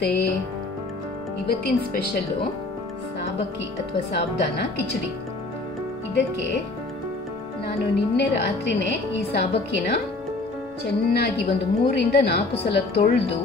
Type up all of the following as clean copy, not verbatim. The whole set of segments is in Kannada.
ನಮಸ್ತೆ. ಇವತ್ತಿನ ಸ್ಪೆಷಲ್ಲು ಸಾಬಕ್ಕಿ ಅಥವಾ ಸಾಬುದಾನ ಕಿಚಡಿ. ಇದಕ್ಕೆ ನಾನು ನಿನ್ನೆ ರಾತ್ರಿನೇ ಈ ಸಾಬಕ್ಕಿನ ಚೆನ್ನಾಗಿ ಒಂದು 3 ರಿಂದ 4 ಸಲ ತೊಳೆದು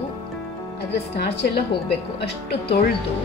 ಅದರ ಸ್ಟಾರ್ಚ್ ಎಲ್ಲ ಹೋಗಬೇಕು ಅಷ್ಟು ತೊಳೆದು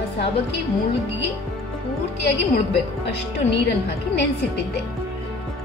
ಆ ಸಾಬಕ್ಕಿ ಪೂರ್ತಿಯಾಗಿ ಮುಳುಗಬೇಕು ಅಷ್ಟು ನೀರನ್ನು ಹಾಕಿ ನೆನೆಸಿಟ್ಟಿದ್ದೆ.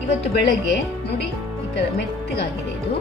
ಇವತ್ತು ಬೆಳಗ್ಗೆ ನೋಡಿ ಈ ಥರ ಮೆತ್ತಗಾಗಿದೆ ಇದು.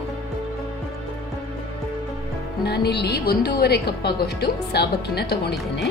ನಾನಿಲ್ಲಿ 1.5 ಕಪ್ ಆಗೋಷ್ಟು ಸಾಬಕ್ಕಿನ ತಗೊಂಡಿದ್ದೇನೆ.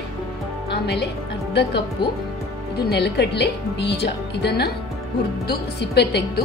ಆಮೇಲೆ ಅರ್ಧ ಕಪ್ಪು ಇದು ನೆಲಕಡಲೆ ಬೀಜ, ಇದನ್ನು ಹುರಿದು ಸಿಪ್ಪೆ ತೆಗೆದು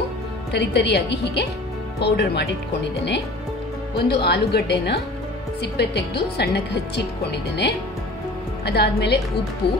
ತರಿಯಾಗಿ ಹೀಗೆ ಪೌಡರ್ ಮಾಡಿ ಇಟ್ಕೊಂಡಿದ್ದೇನೆ. ಒಂದು ಆಲೂಗಡ್ಡೆನ ಸಿಪ್ಪೆ ತೆಗೆದು ಸಣ್ಣಕ್ಕೆ ಹಚ್ಚಿಟ್ಕೊಂಡಿದ್ದೇನೆ. ಅದಾದಮೇಲೆ ಉಪ್ಪು,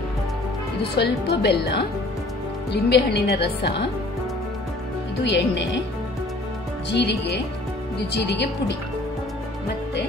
ಇದು ಸ್ವಲ್ಪ ಬೆಲ್ಲ, ಲಿಂಬೆಹಣ್ಣಿನ ರಸ, ಇದು ಎಣ್ಣೆ, ಜೀರಿಗೆ, ಇದು ಜೀರಿಗೆ ಪುಡಿ, ಮತ್ತೆ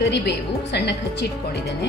ಕರಿಬೇವು ಸಣ್ಣಕ್ಕೆ ಹಚ್ಚಿಟ್ಕೊಂಡಿದ್ದೇನೆ,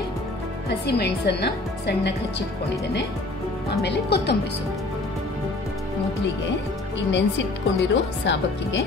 ಹಸಿಮೆಣಸನ್ನು ಸಣ್ಣಕ್ಕೆ ಹಚ್ಚಿಟ್ಕೊಂಡಿದ್ದೇನೆ, ಆಮೇಲೆ ಕೊತ್ತಂಬರಿ ಸೊಪ್ಪು. ಮೊದಲಿಗೆ ಈ ನೆನೆಸಿಟ್ಕೊಂಡಿರೋ ಸಾಬಕ್ಕಿಗೆ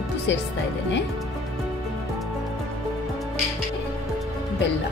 ಉಪ್ಪು ಸೇರಿಸ್ತಾ ಇದ್ದೇನೆ. ಬೆಲ್ಲ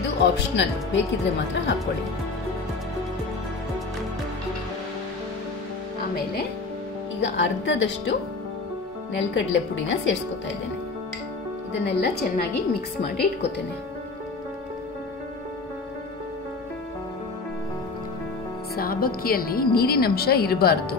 ಇದು ಆಪ್ಷನಲ್, ಬೇಕಿದ್ರೆ ಮಾತ್ರ ಹಾಕೊಳ್ಳಿ. ಆಮೇಲೆ ಈಗ ಅರ್ಧದಷ್ಟು ನೆಲಕಡಲೆ ಪುಡಿನ ಸೇರಿಸ್ಕೊತಾ ಇದ್ದೇನೆ. ಇದನ್ನೆಲ್ಲ ಚೆನ್ನಾಗಿ ಮಿಕ್ಸ್ ಮಾಡಿ ಇಟ್ಕೋತೇನೆ. ಸಾಬಕ್ಕಿಯಲ್ಲಿ ನೀರಿನಂಶ ಇರಬಾರ್ದು.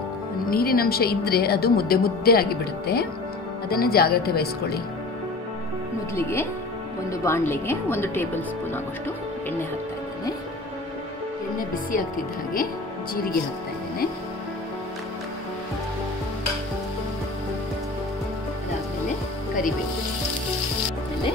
ನೀರಿನಂಶ ಇದ್ರೆ ಅದು ಮುದ್ದೆ ಮುದ್ದೆ ಆಗಿಬಿಡುತ್ತೆ. ಅದನ್ನು ಜಾಗ್ರತೆ ವಹಿಸ್ಕೊಳ್ಳಿ. ಮೊದಲಿಗೆ ಒಂದು ಬಾಣಲೆಗೆ 1 ಟೇಬಲ್ ಸ್ಪೂನ್ ಆಗೋಷ್ಟು ಎಣ್ಣೆ ಹಾಕ್ತಾ ಇದ್ದೇನೆ. ಎಣ್ಣೆ ಬಿಸಿ ಆಗ್ತಿದ್ದ ಹಾಗೆ ಜೀರಿಗೆ ಹಾಕ್ತಾ ಇದ್ದೇನೆ. ಅದಾದಮೇಲೆ ಕರಿಬೇವು, ಆಮೇಲೆ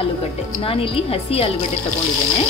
ಆಲೂಗಡ್ಡೆ. ನಾನಿಲ್ಲಿ ಹಸಿ ಆಲೂಗಡ್ಡೆ ತಗೊಂಡಿದ್ದೇನೆ.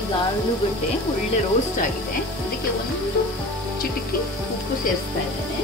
ಈಗ ಆಲೂಗಡ್ಡೆ ಒಳ್ಳೆ ರೋಸ್ಟ್ ಆಗಿದೆ. ಅದಕ್ಕೆ ಒಂದು ಚಿಟಿಕೆ ಉಪ್ಪು ಸೇರಿಸ್ತಾ ಇದ್ದೇನೆ.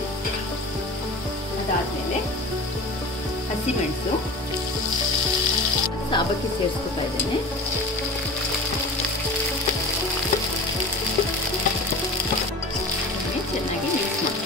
ಅದಾದಮೇಲೆ ಹಸಿಮೆಣಸು, ಸಾಬಕ್ಕಿ ಸೇರಿಸ್ಕೊತಾ ಇದ್ದೇನೆ. ಚೆನ್ನಾಗಿ ಮಿಕ್ಸ್ ಮಾಡಿ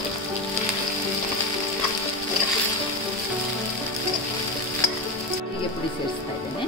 ಜೀರಿಗೆ ಪುಡಿ ಸೇರಿಸ್ತಾ ಇದ್ದೇನೆ.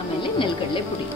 ಆಮೇಲೆ ನೆಲಗಡಲೆ ಪುಡಿ.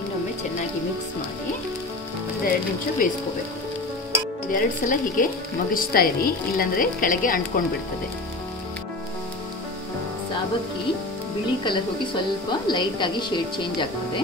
ಇನ್ನೊಮ್ಮೆ ಚೆನ್ನಾಗಿ ಮಿಕ್ಸ್ ಮಾಡಿ 2 ನಿಮಿಷ ಬೇಯಿಸ್ಕೋಬೇಕು. 2 ಸಲ ಹೀಗೆ ಮಗಿಸ್ತಾ ಇರಿ, ಇಲ್ಲಾಂದ್ರೆ ಕೆಳಗೆ ಅಂಟ್ಕೊಂಡು ಬಿಡ್ತದೆ. ಸಾಬಕ್ಕಿ ಬಿಳಿ ಕಲರ್ ಹೋಗಿ ಸ್ವಲ್ಪ ಲೈಟ್ ಆಗಿ ಶೇಡ್ ಚೇಂಜ್ ಆಗ್ತದೆ,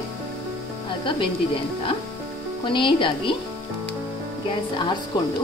ಆಗ ಬೆಂದಿದೆ ಅಂತ. ಕೊನೆಯದಾಗಿ ಗ್ಯಾಸ್ ಆರಿಸ್ಕೊಂಡು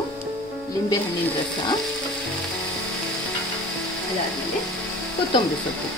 ಲಿಂಬೆಹಣ್ಣಿನ ರಸ, ಅದಾದಮೇಲೆ ಕೊತ್ತಂಬರಿ ಸೊಪ್ಪು.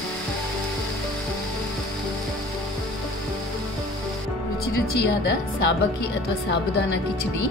ರುಚಿ ರುಚಿಯಾದ ಸಾಬಕ್ಕಿ ಅಥವಾ ಸಾಬುದಾನ ಕಿಚಡಿ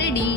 ರೆಡಿ.